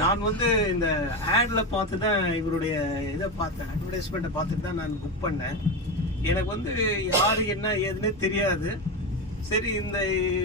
நான் வந்து இந்த ஆட்ல பார்த்து தான் இவருடைய இதை பார்த்தேன், அட்வர்டைஸ்மெண்ட்டை பார்த்துட்டு தான் நான் புக் பண்ணேன். எனக்கு வந்து யாரு என்ன ஏதுன்னே தெரியாது. சரி, இந்த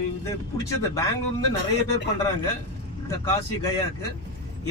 இது பிடிச்சது பெங்களூர்லேருந்து நிறைய பேர் பண்ணுறாங்க இந்த காசி கயாக்கு.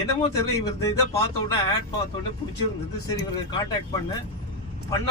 என்னமோ தெரியல, இவர் இதை பார்த்த உடனே ஆட் பார்த்த உடனே பிடிச்சிருந்தது. சரி, இவரை கான்டாக்ட் பண்ண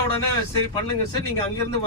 உடனே சரி பண்ணுங்க சார், நீங்கள் அங்கேருந்து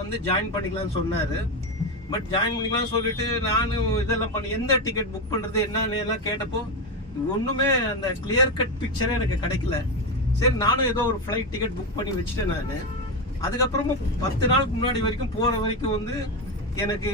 வந்து ஜாயின் பண்ணிக்கலாம்னு சொன்னார். பட் ஜாயின் பண்ணிக்கலாம்னு சொல்லிட்டு நானும் இதெல்லாம் எந்த டிக்கெட் புக் பண்ணுறது என்னன்னு எல்லாம் கேட்டப்போ ஒன்றுமே அந்த கிளியர் கட் பிக்சரே எனக்கு கிடைக்கல. சரி, நானும் ஏதோ ஒரு ஃப்ளைட் டிக்கெட் புக் பண்ணி வச்சுட்டேன் நான். அதுக்கப்புறமும் 10 நாளுக்கு முன்னாடி வரைக்கும் போகிற வரைக்கும் வந்து எனக்கு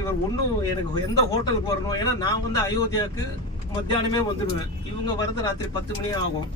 எனக்கு எந்த ஹோட்டலுக்கு வரணும், ஏன்னா நான் வந்து அயோத்தியாவுக்கு மத்தியானமே வந்துடுவேன். இவங்க வரது ராத்திரி 10 மணி ஆகும்.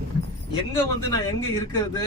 நான் எங்கே இருக்கிறது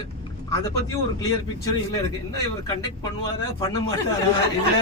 அதை பத்தியும் ஒரு கிளியர் பிக்சரும் இல்லை எனக்கு. என்ன இவர் கண்டக்ட் பண்ணுவாரா பண்ண மாட்டாரா, இல்ல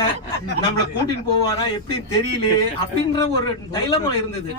நம்மளை கூட்டின்னு போவாரா எப்படின்னு தெரியலையே அப்படின்ற ஒரு டைலமா இருந்தது.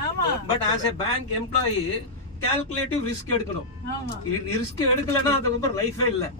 But as a bank employee calculative risk எடுக்கணும். ரிஸ்க் எடுக்கலன்னா அதுக்கப்புறம் லைஃபே இல்லை.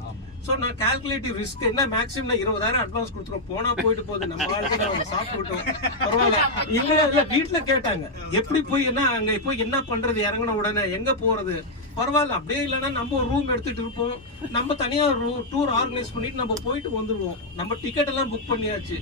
ஸோ நான் கால்குலேட்டிவ் ரிஸ்க் என்ன மேக்ஸிமம் 20,000 அட்வான்ஸ் கொடுத்துரும், போனா போயிட்டு போகுது, நம்ம வாழ்க்கை அவங்க சாப்பிட்டுட்டோம் பரவாயில்ல. இல்ல வீட்டுல கேட்டாங்க எப்படி போய் அங்க போய் என்ன பண்றது, இறங்கின உடனே எங்க போறது, பரவாயில்ல அப்படியே இல்லைன்னா நம்ம ஒரு ரூம் எடுத்துட்டு இருப்போம், நம்ம தனியா டூர் ஆர்கனைஸ் பண்ணிட்டு நம்ம போயிட்டு வந்துருவோம். நம்ம டிக்கெட் எல்லாம் புக் பண்ணியாச்சு.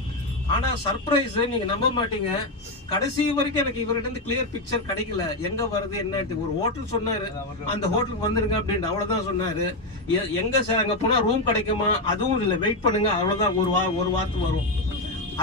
ஆனா சர்ப்ரைஸ், நீங்க நம்ப மாட்டீங்க, கடைசி வரைக்கும் எனக்கு இவர்கிட்ட இருந்து கிளியர் பிக்சர் கிடைக்கல. எங்க வருது என்ன, ஒரு ஹோட்டல் சொன்னாரு, அந்த ஹோட்டலுக்கு வந்துருங்க அப்படின்னு அவ்வளவுதான் சொன்னாரு. எங்க சார் அங்க போனா ரூம் கிடைக்குமா, அதுவும் இல்லை, வெயிட் பண்ணுங்க அவ்வளவுதான், ஒரு வாரத்துக்கு வரும்.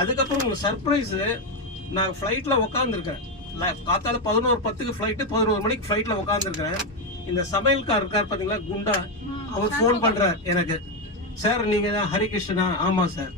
அதுக்கப்புறம் உங்களுக்கு சர்ப்ரைஸ், நான் ஃபிளைட்ல உட்காந்துருக்கேன், காத்தால 11:10க்கு ஃபிளைட்டு, 11 மணிக்கு ஃபிளைட்ல உட்காந்துருக்கேன். இந்த சமையல்கார் இருக்கார் பாத்தீங்களா குண்டா, அவர் போன் பண்றார் எனக்கு. சார் நீங்க தான் ஹரிகிருஷ்ணனா? ஆமா சார்,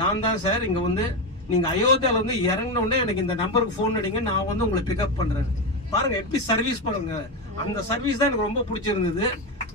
நான் தான் சார். இங்க வந்து நீங்க அயோத்தியால வந்து இறங்கின உடனே எனக்கு இந்த நம்பருக்கு போன் அடிங்க, நான் வந்து உங்களை பிக்கப் பண்றேன். பாருங்க எப்படி சர்வீஸ் பண்ணுங்க. அந்த சர்வீஸ் தான் எனக்கு ரொம்ப பிடிச்சிருந்தது.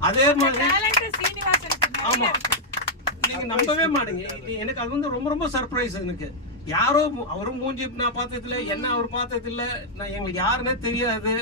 அதே மாதிரி ஆமா, நீங்க நம்பவே மாட்டீங்க, எனக்கு அது வந்து ரொம்ப ரொம்ப சர்ப்ரைஸ். எனக்கு யாரோ அவரும் மூஞ்சி நான் பார்த்தது இல்லை, என்ன அவர் பார்த்தது இல்லை, நான் எங்களுக்கு யாருன்னே தெரியாது.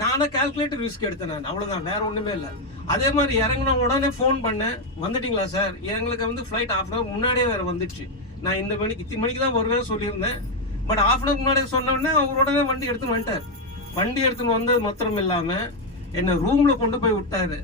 நானே கால்குலேட்டர் ரிஸ்க் எடுத்தேன் நான், அவ்வளவுதான், வேற ஒண்ணுமே இல்லை. அதே மாதிரி இறங்கின உடனே ஃபோன் பண்ணேன், வந்துட்டீங்களா சார், எங்களுக்கு வந்து ஃபிளைட் ½ hour முன்னாடியே வேற வந்துடுச்சு. நான் இந்த மணிக்கு தான் வருவேன் சொல்லியிருந்தேன். பட் ½ hour முன்னாடியே சொன்ன உடனே அவர் உடனே வண்டி வந்துட்டார். வண்டி எடுத்துன்னு வந்து மொத்தம் இல்லாம என்ன ரூம்ல கொண்டு போய் விட்டாரு.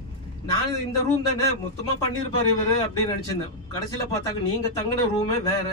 நான் இந்த ரூம் தானே மொத்தமா பண்ணிருப்பாரு இவரு அப்படின்னு நினைச்சிருந்தேன். கடைசியில பார்த்தாக்க நீங்க தங்கின ரூமே வேற,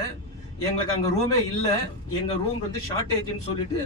எங்களுக்கு அங்க ரூமே இல்ல, எங்க ரூம் வந்து ஷார்டேஜ்னு சொல்லிட்டு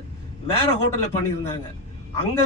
வேற ஹோட்டல்ல பண்ணியிருந்தாங்க. அங்க